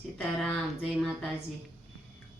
સીતારામ, જય માતાજી.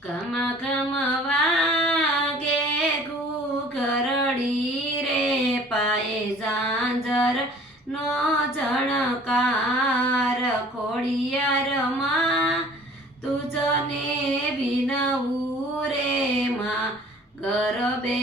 ઘમ ઘમ વાગે ઘૂઘરડી રે, પાયે ઝાંઝર નો ઝણકાર. ખોડિયારમાં તુજને વિનવું રે માં, ગરબે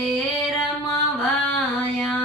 રમવાયા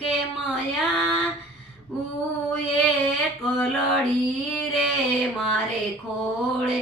કે મયા ઉએ કલડી રે. મારે ખોળે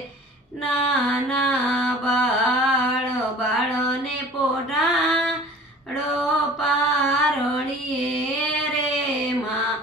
નાના બાળ, બાળને પોઢાડો પારણીએ રે માં.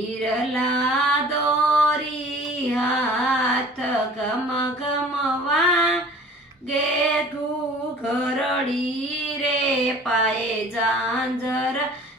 ઈરલા દોરી હાથ ઘમ ઘમ વાગે ઘૂઘરડી રે, પાયે ઝાંઝર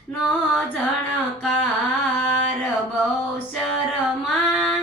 નો ઝણકાર. બહુ શરમા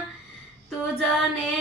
તુજને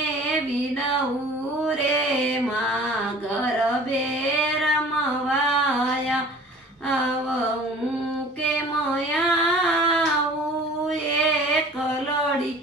વિનવું રે માં, ગરબે રમવાયા આવું કે મયા કલડી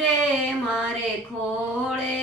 રે. મારે ખોળે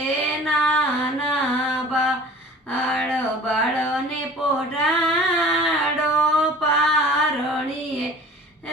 નાના બાળ, બાળને પોઢાડો પારણીએ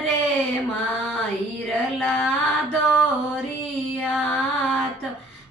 રે માં. ઈરલા દોરી હાથ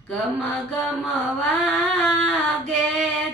ઘમ ઘમ વાગે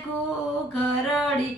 ઘૂઘરડી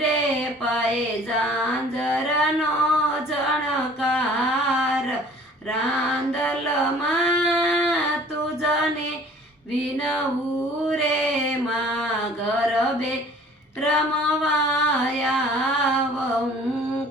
રે, પાયે ઝાંઝર નો ઝણકાર. રાંદલમાં તુજને વિનવું રે માં, ગરબે રમવાયા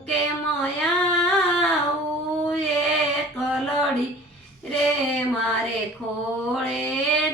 કે મયા કલડી રે. મારે ખોળે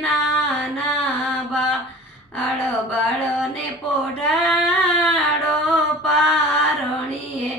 નાના બાળ, બાળને પોઢાડો પારણીએ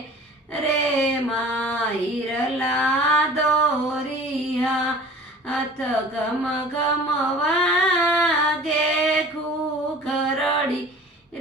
રે માં. ઈરલા દોરી હાથ ઘમ ઘમ વાગે ઘૂઘરડી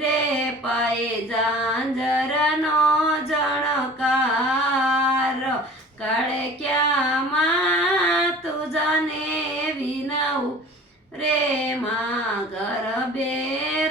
રે, પાયે ઝાંઝર નો ઝણકાર. કાળે ક્યામાં તુજને વિનવું રે માં, ગરબે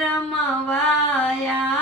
રમવાયા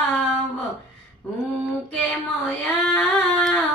કે મયા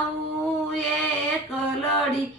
કલડી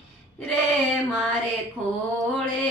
રે. મારે ખોળે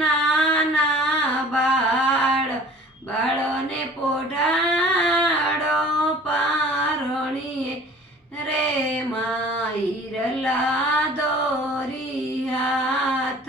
નાના બાળ, બાળને પોઢાડો પારણીએ રે માં. ઈરલા દોરી હાથ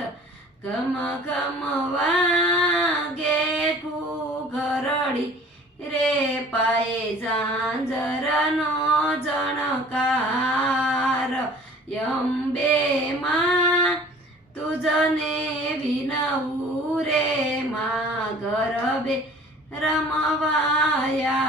ઘમ ઘમ વાગે ઘૂઘરડી રે, પાયે ઝાંઝર નો ઝણકાર. અંબે માં તુજને વિનવું રે માં, ગરબે રમવાયા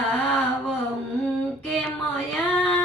કે મયા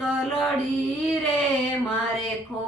કલડી રે. મારે ખો